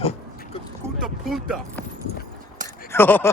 Punta punta. What?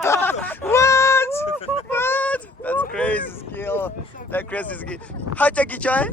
What? That's crazy skill. That crazy skill. Hi, Jackie Chan.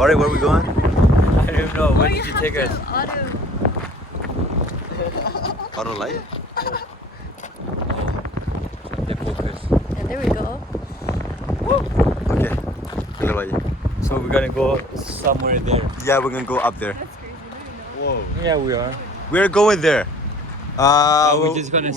Alright, where are we going? I don't know. Where did you take us? Auto light? The focus. And there we go. Okay. Hello, buddy. So we're gonna go somewhere there. Yeah, we're gonna go up there. That's crazy. Whoa. Yeah, we are. We're going there. We're just gonna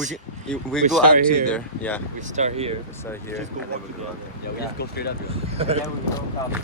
we go up start to here. there. Yeah. We start here. We start here. Just go and then up we to go the up other. there. Yeah, we just go straight up here. Yeah, we go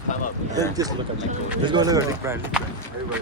climb up. Yeah, just look at me. Let's go look at Nick Brand. Everybody.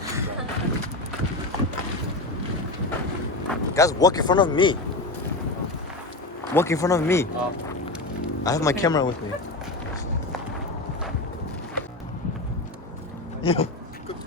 Guys, walk in front of me. Walk in front of me. I have my camera with me.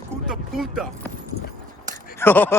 Punta punta. What?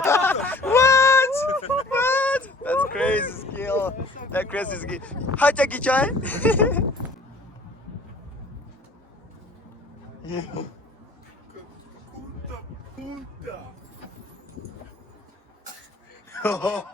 What? That's crazy skill. That crazy skill. Hi, Jackie Chan. Punta punta. What?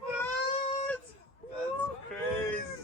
What? That's crazy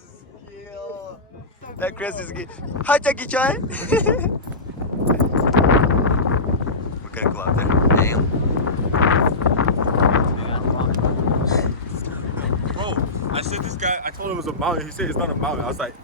skill. That crazy skill. Hi, Jackie Chan. We're gonna go out there. Damn. Bro, I said this guy. I told him it was a mountain. He said it's not a mountain. I was like,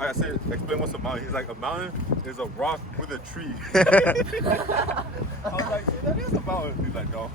I said, explain what's a mountain. He's like, a mountain is a rock with a tree. I was like, see, that is a mountain. He's like, no.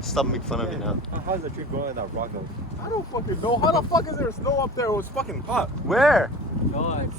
Stop making fun of me now. How's the tree growing in that rock though? I don't fucking know. How the fuck is there snow up there? It was fucking hot. Where? God.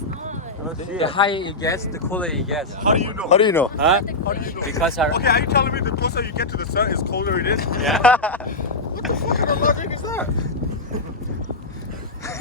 I don't see The it. higher it gets, the cooler it gets. How do you know? How do you know? Huh? How do you know? Because our Okay, are you telling me the closer you get to the sun, is colder it is? yeah. What the fuck kind of logic is that?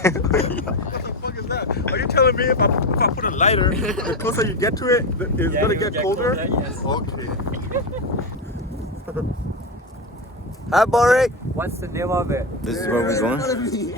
What the fuck is that? Are you telling me if I put a lighter, the closer you get to it, it's gonna get colder? Yes. Okay. Hi, Boric. What's the name of it? This is where we're going.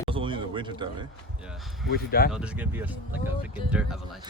It's only in the winter time, eh? Yeah. Where to die? No, there's gonna be like a freaking dirt avalanche.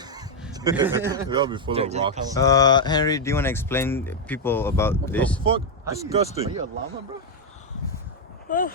It'll be full of rocks. Henry, do you want to explain people about this? Fuck? Disgusting. Are you a llama, bro?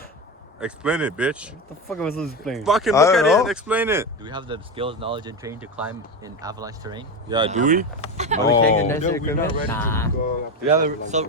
Explain it, bitch. The fuck am I supposed to play? Fucking I look don't at it know. and explain it. Do we have the skills, knowledge, and training to climb in avalanche terrain? Yeah, do we? Are we taking the No. necessary equipment? Nah. Go.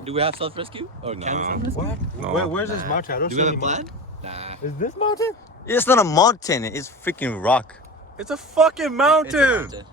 Do we have self-rescue? Or can we self-rescue? What? No. Where's this mountain? I don't Do see we have any a plan? Nah. Is this mountain? It's not a mountain. It's freaking rock. It's a fucking It's a mountain. mountain.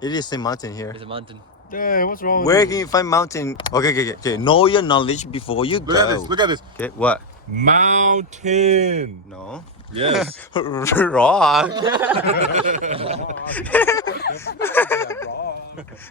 It is a mountain here. It's a mountain. Dang, what's wrong with Where you? can you find mountain? Okay. Know your knowledge before you go. Look at this. Look at this. Okay, what? Mountain. No. Yes. Rock.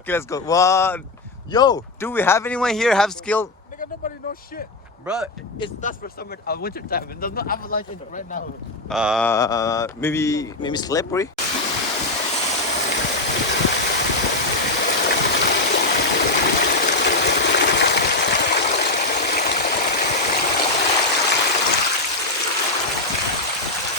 Okay, let's go. What? Yo, do we have anyone here have skill? Nigga, nobody knows shit. Bro, that's for summer, winter time, and there's no avalanche in it right now. Maybe slippery.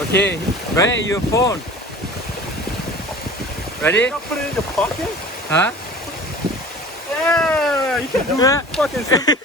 Okay, Ray, your phone. Ready? You put it in your pocket? Huh? Yeah, you can do Yeah. fucking something.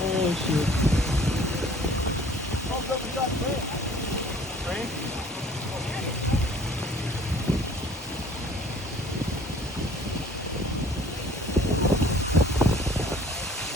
Oh shit.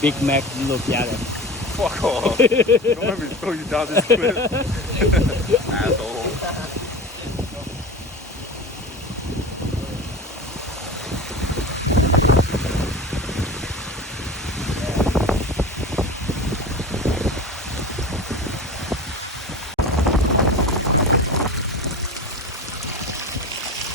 Big Mac look at it. Fuck off. Don't let me throw you down this cliff. Asshole.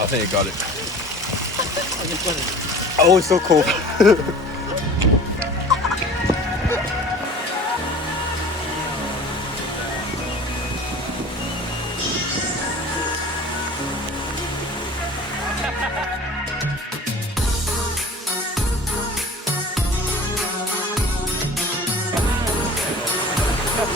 I think I got it. Oh, it's so cool.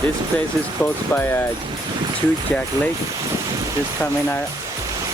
This place is close by Two Jack Lake. Just coming out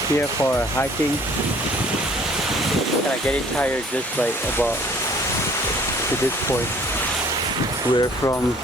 here for hiking. Kind of getting tired just like about to this point. We're from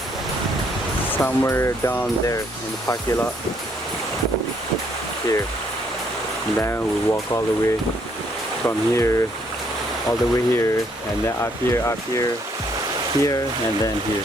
somewhere down there in the parking lot. Here. And then we walk all the way from here, all the way here, and then up here, here, and then here.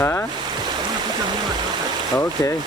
Huh? Okay.